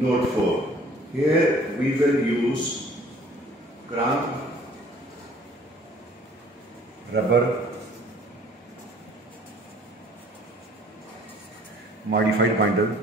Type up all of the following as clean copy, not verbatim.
Note 4. Here we will use crumb rubber modified binder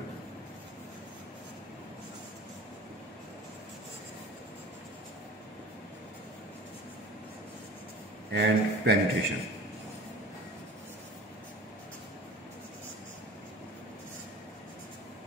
and penetration.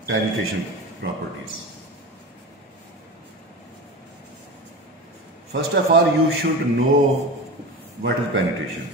Penetration properties. First of all, you should know what is penetration.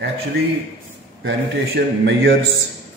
Actually, penetration measures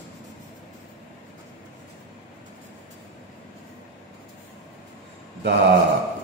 the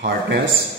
hardness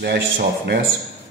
/ softness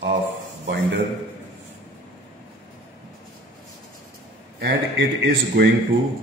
of binder, and it is going to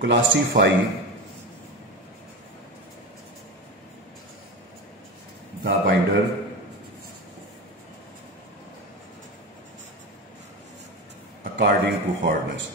classify the binder according to hardness.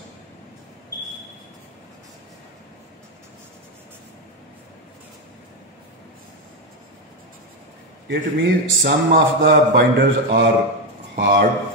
It means some of the binders are hard,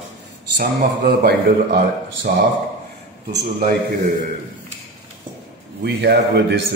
some of the binders are soft. So like we have this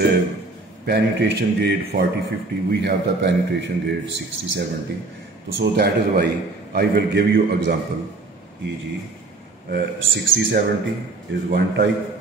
penetration grade 40-50, we have the penetration grade 60-70. So that is why I will give you example, e.g. 60-70 is one type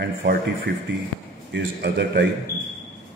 and 40-50 is other type.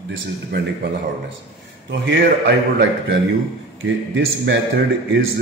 This is depending upon the hardness. So here I would like to tell you that this method is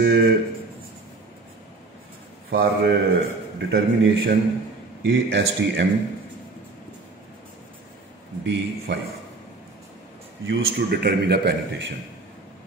for determination ASTM D5 used to determine the penetration.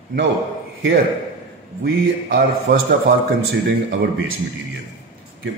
Now here we are first of all considering our base material.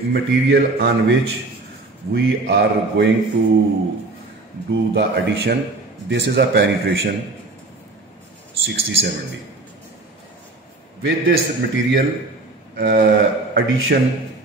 Material on which we are going to do the addition. This is a penetration 60-70. With this material addition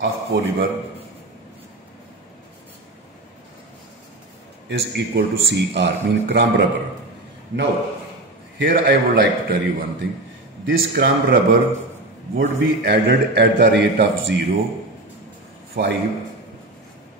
of polymer is equal to CR, means crumb rubber. Now here I would like to tell you one thing. This crumb rubber would be added at the rate of 0, 5,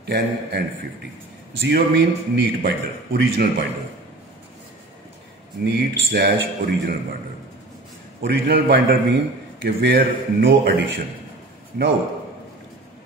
10 and 50. 0 means neat binder, original binder. Neat / original binder. Original binder means where no addition. Now,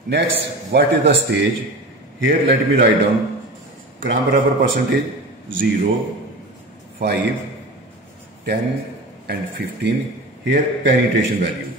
next, what is the stage? Here let me write down crumb rubber percentage 0, 5, 10 and 15. Here penetration value.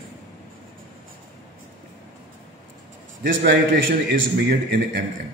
This penetration is measured in mm.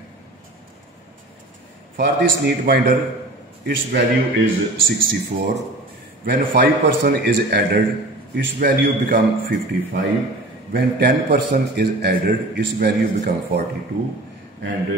For this neat binder, its value is 64. When 5% is added, its value becomes 55. When 10% is added, its value becomes 42. And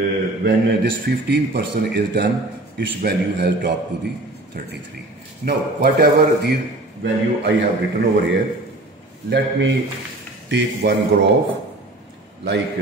when this 15% is done, its value has dropped to the 33. Now, whatever the value I have written over here, let me take one graph like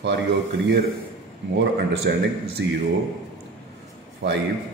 for your clear more understanding 0, 5,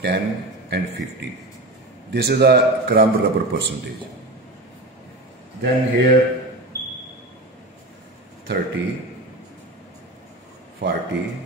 10 and 50. This is a crumb rubber percentage. Then here 30, 40,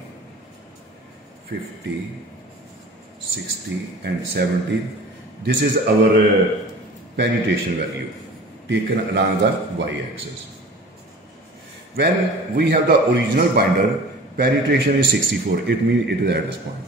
50, 60 and 70. This is our penetration value taken along the y-axis. When we have the original binder, penetration is 64. It means it is at this point.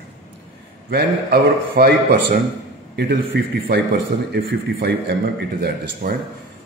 When our 5%, it is 55%. If 55 mm, it is at this point.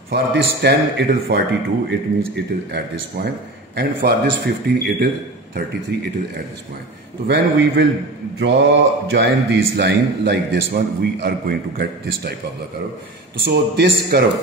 For this 10, it is 42. It means it is at this point. And for this 15, it is 33, it is at this point. So when we will join these line like this one, we are going to get this type of the curve. So this curve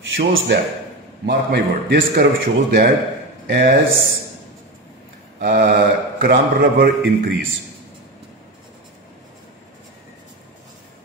shows that, mark my word, this curve shows that as crumb rubber increase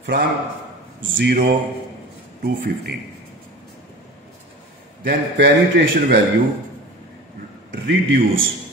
from 0 to 15, then penetration value reduce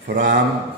from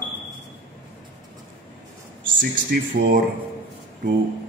64 to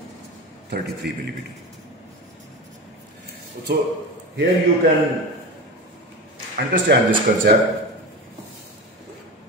33 millimeter. So here you can understand this concept.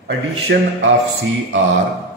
Addition of CR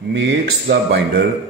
makes the binder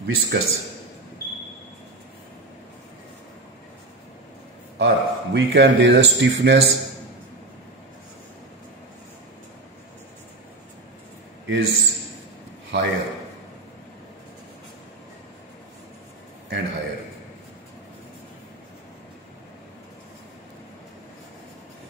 viscous, or we can, there is a stiffness is higher and higher.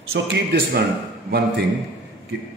So keep this one thing.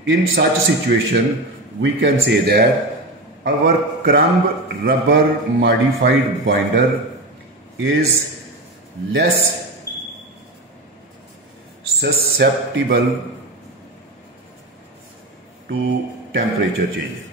In such a situation, we can say that our crumb rubber modified binder is less susceptible to temperature change.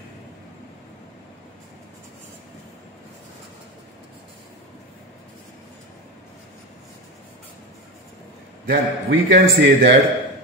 Then we can say that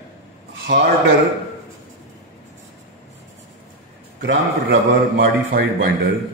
harder crumb rubber modified binder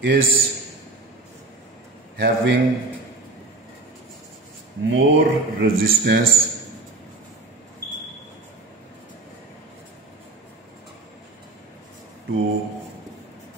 is having more resistance to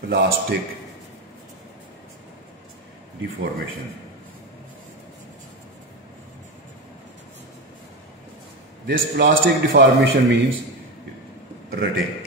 plastic deformation. This plastic deformation means rutting.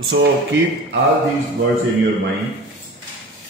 So keep all these words in your mind,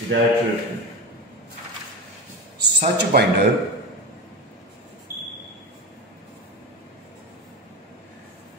that such binder,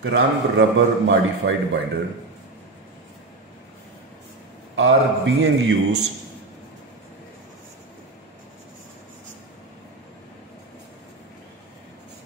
crumb rubber modified binder, are being used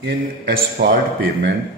in asphalt pavement,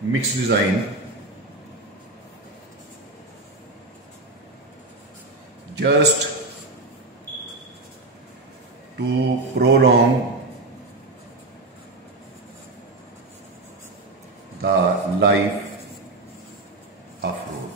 mixed design, just to prolong the life of road.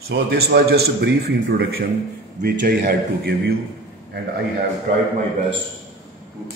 So this was just a brief introduction which I had to give you, and I have tried my best to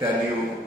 tell you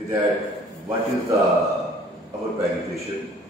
that what is our penetration,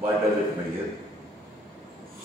what does it measure,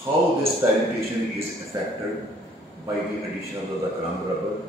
how this penetration is affected by the addition of the crumb rubber,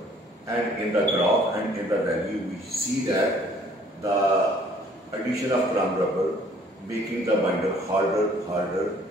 and in the graph and in the value we see that the addition of crumb rubber making the binder harder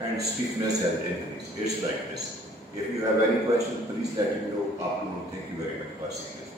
and stiffness has increased. It's like this. If you have any questions, please let me know. Thank you very much for seeing this.